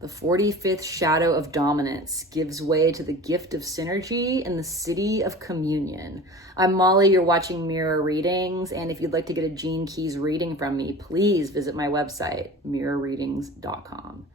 The 45th shadow of dominance gives way to the gift of synergy and the Siddhi of communion. I'm Molly, you're watching Mirror Readings, and if you'd like to get a Gene Keys reading from me, please visit my website, mirrorreadings.com.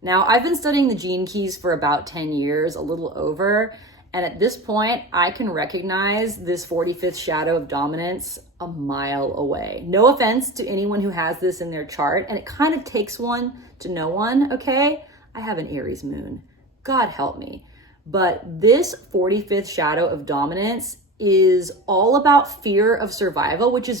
Now, I've been studying the Gene Keys for about 10 years, a little over, and at this point, I can recognize this 45th shadow of dominance a mile away. No offense to anyone who has this in their chart, and it kind of takes one to know one, okay? I have an Aries moon. God help me. But this 45th shadow of dominance is all about fear of survival, which is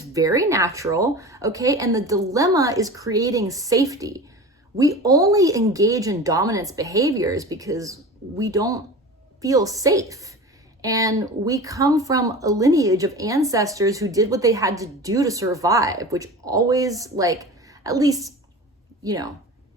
very natural, okay? And the dilemma is creating safety. We only engage in dominance behaviors because we don't feel safe. And we come from a lineage of ancestors who did what they had to do to survive, which always, like, at least,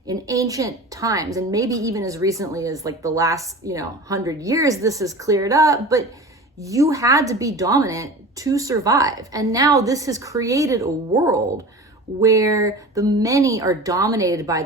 in ancient times, and maybe even as recently as like the last, 100 years, this has cleared up, but you had to be dominant to survive. And now this has created a world where the many are dominated by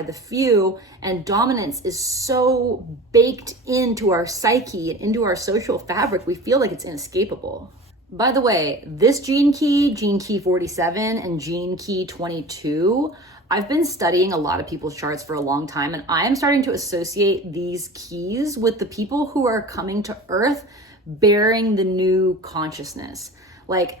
the few, and dominance is so baked into our psyche and into our social fabric, we feel like it's inescapable. By the way, this Gene Key 47, and Gene Key 22, I've been studying a lot of people's charts for a long time, and I am starting to associate these keys with the people who are coming to Earth bearing the new consciousness. Like,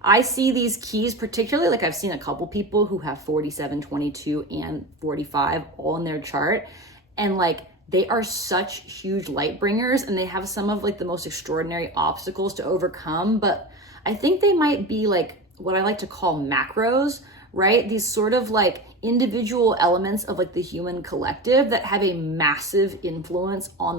I see these keys, particularly, like I've seen a couple people who have 47, 22, and 45 all in their chart. And like, they are such huge light bringers, and they have some of like the most extraordinary obstacles to overcome. But I think they might be like what I like to call macros, right? These sort of like individual elements of like the human collective that have a massive influence on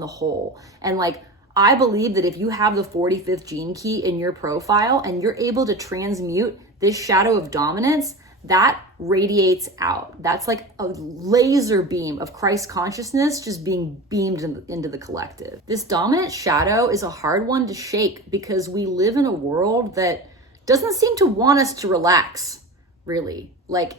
the whole. And like, I believe that if you have the 45th gene key in your profile and you're able to transmute this shadow of dominance, that radiates out. That's like a laser beam of Christ consciousness just being beamed into the collective. This dominant shadow is a hard one to shake because we live in a world that doesn't seem to want us to relax, really. Like,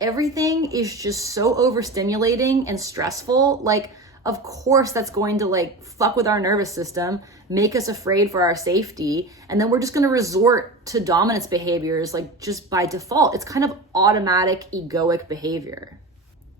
everything is just so overstimulating and stressful. Like, of course that's going to like fuck with our nervous system, make us afraid for our safety, and then we're just going to resort to dominance behaviors like just by default. It's kind of automatic egoic behavior.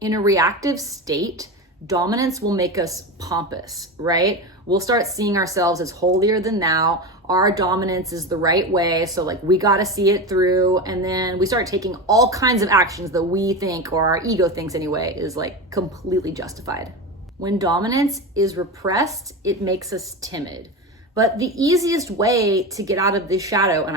In a reactive state, dominance will make us pompous, right? We'll start seeing ourselves as holier than thou. Our dominance is the right way, so like we got to see it through, and then we start taking all kinds of actions that we think, or our ego thinks anyway, is like completely justified. When dominance is repressed, it makes us timid. But the easiest way to get out of this shadow, and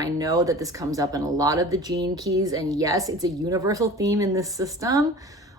I know that this comes up in a lot of the gene keys, and yes, it's a universal theme in this system,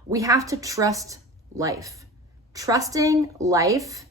we have to trust life. Trusting life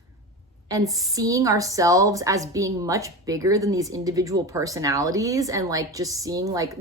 and seeing ourselves as being much bigger than these individual personalities, and like just seeing like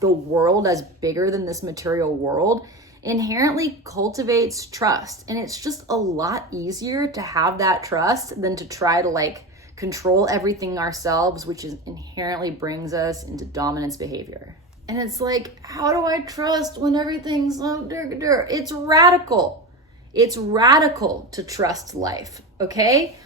the world as bigger than this material world inherently cultivates trust. And it's just a lot easier to have that trust than to try to like control everything ourselves, which is inherently brings us into dominance behavior. And it's like, how do I trust when everything's so It's radical. It's radical to trust life, okay?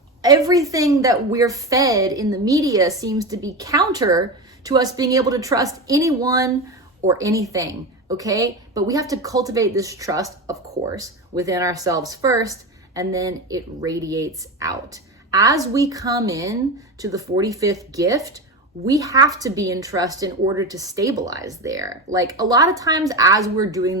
Everything that we're fed in the media seems to be counter to us being able to trust anyone or anything, okay? But we have to cultivate this trust, of course, within ourselves first, and then it radiates out. As we come in to the 45th gift, we have to be in trust in order to stabilize there. Like, a lot of times as we're doing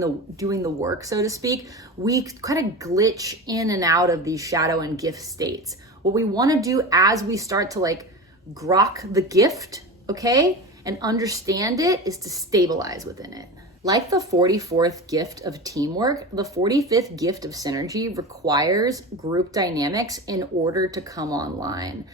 the work, so to speak, we kind of glitch in and out of these shadow and gift states. What we want to do as we start to like grok the gift, okay, and understand it, is to stabilize within it. Like the 44th gift of teamwork, the 45th gift of synergy requires group dynamics in order to come online.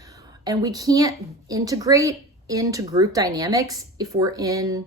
And we can't integrate into group dynamics if we're in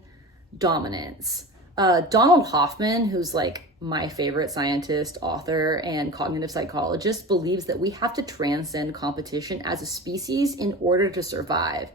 dominance. Donald Hoffman, who's like my favorite scientist, author, and cognitive psychologist, believes that we have to transcend competition as a species in order to survive.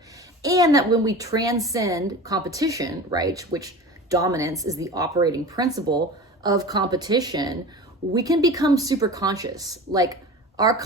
And that when we transcend competition, right, which dominance is the operating principle of competition, we can become super conscious. Like our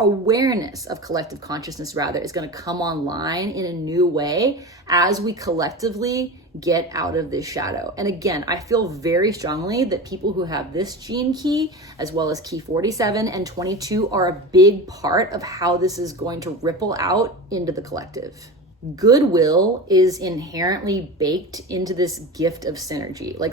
awareness of collective consciousness rather is going to come online in a new way as we collectively get out of this shadow. And again, I feel very strongly that people who have this gene key, as well as key 47 and 22, are a big part of how this is going to ripple out into the collective. Goodwill is inherently baked into this gift of synergy. Like,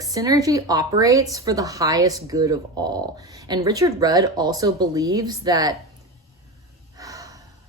synergy operates for the highest good of all. And Richard Rudd also believes that,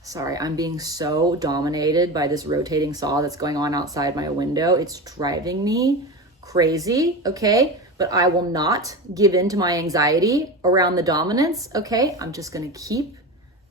sorry, I'm being so dominated by this rotating saw that's going on outside my window. It's driving me crazy, okay? But I will not give in to my anxiety around the dominance, okay? I'm just gonna keep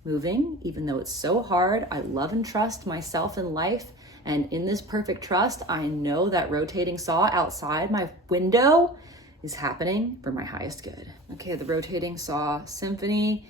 moving, even though it's so hard. I love and trust myself and life. And in this perfect trust, I know that rotating saw outside my window is happening for my highest good. Okay, the rotating saw symphony.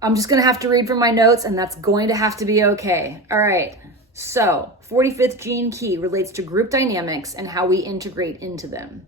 I'm just gonna have to read from my notes, and that's going to have to be okay. All right, so 45th gene key relates to group dynamics and how we integrate into them.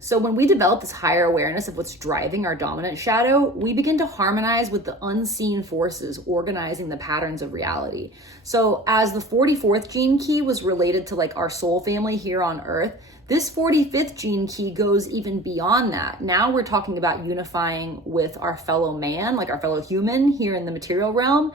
So when we develop this higher awareness of what's driving our dominant shadow, we begin to harmonize with the unseen forces organizing the patterns of reality. So as the 44th gene key was related to like our soul family here on Earth, this 45th gene key goes even beyond that. Now we're talking about unifying with our fellow man, like our fellow human here in the material realm,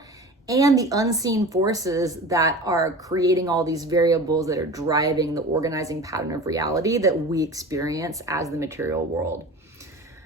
and the unseen forces that are creating all these variables that are driving the organizing pattern of reality that we experience as the material world.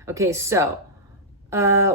Okay, so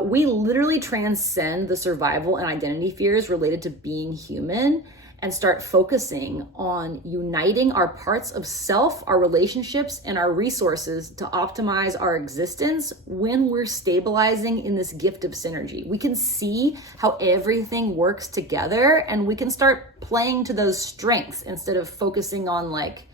we literally transcend the survival and identity fears related to being human and start focusing on uniting our parts of self, our relationships, and our resources to optimize our existence when we're stabilizing in this gift of synergy. We can see how everything works together, and we can start playing to those strengths instead of focusing on like,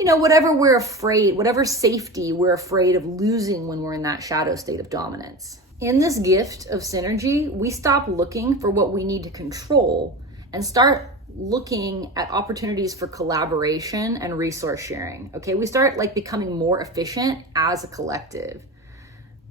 you know, whatever we're afraid, whatever safety we're afraid of losing when we're in that shadow state of dominance. In this gift of synergy, we stop looking for what we need to control and start looking at opportunities for collaboration and resource sharing. Okay, we start like becoming more efficient as a collective.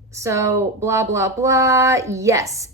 So blah, blah, blah. Yes,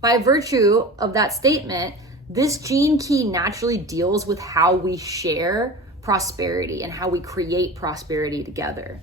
by virtue of that statement, this gene key naturally deals with how we share prosperity and how we create prosperity together.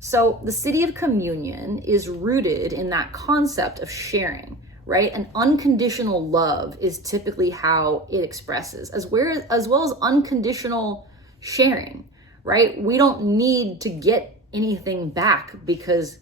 So the Siddhi of communion is rooted in that concept of sharing, right? And unconditional love is typically how it expresses, as well as unconditional sharing, right? We don't need to get anything back because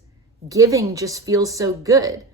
giving just feels so good.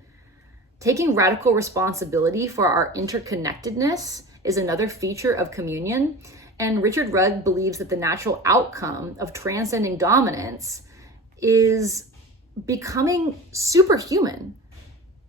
Taking radical responsibility for our interconnectedness is another feature of communion. And Richard Rudd believes that the natural outcome of transcending dominance is becoming superhuman,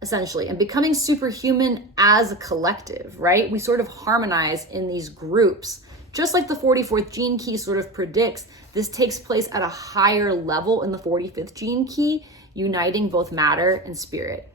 essentially, and becoming superhuman as a collective, right? We sort of harmonize in these groups. Just like the 44th gene key sort of predicts, this takes place at a higher level in the 45th gene key, uniting both matter and spirit.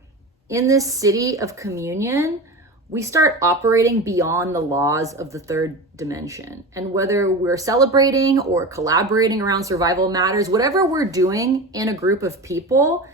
In this Siddhi of communion, we start operating beyond the laws of the third dimension. And whether we're celebrating or collaborating around survival matters, whatever we're doing in a group of people,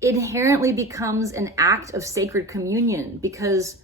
inherently becomes an act of sacred communion because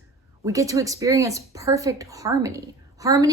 we get to experience perfect harmony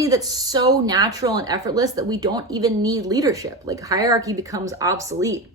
that's so natural and effortless that we don't even need leadership. Like, hierarchy becomes obsolete.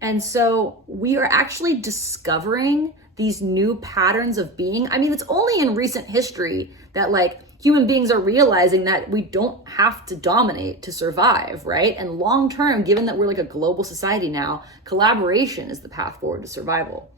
And so we are actually discovering these new patterns of being. I mean, it's only in recent history that like human beings are realizing that we don't have to dominate to survive, right? And long term, given that we're like a global society now, collaboration is the path forward to survival.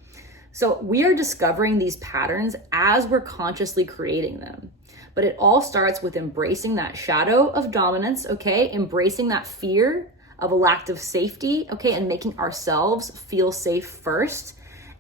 So we are discovering these patterns as we're consciously creating them. But it all starts with embracing that shadow of dominance, okay? Embracing that fear of a lack of safety, okay? And making ourselves feel safe first,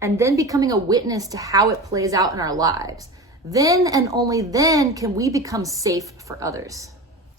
and then becoming a witness to how it plays out in our lives. Then and only then can we become safe for others.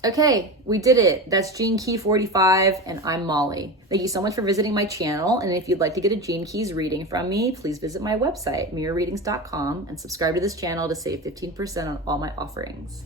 Okay, we did it. That's Gene Key 45, and I'm Molly. Thank you so much for visiting my channel, and if you'd like to get a Gene Keys reading from me, please visit my website, mirrorreadings.com, and subscribe to this channel to save 15% on all my offerings.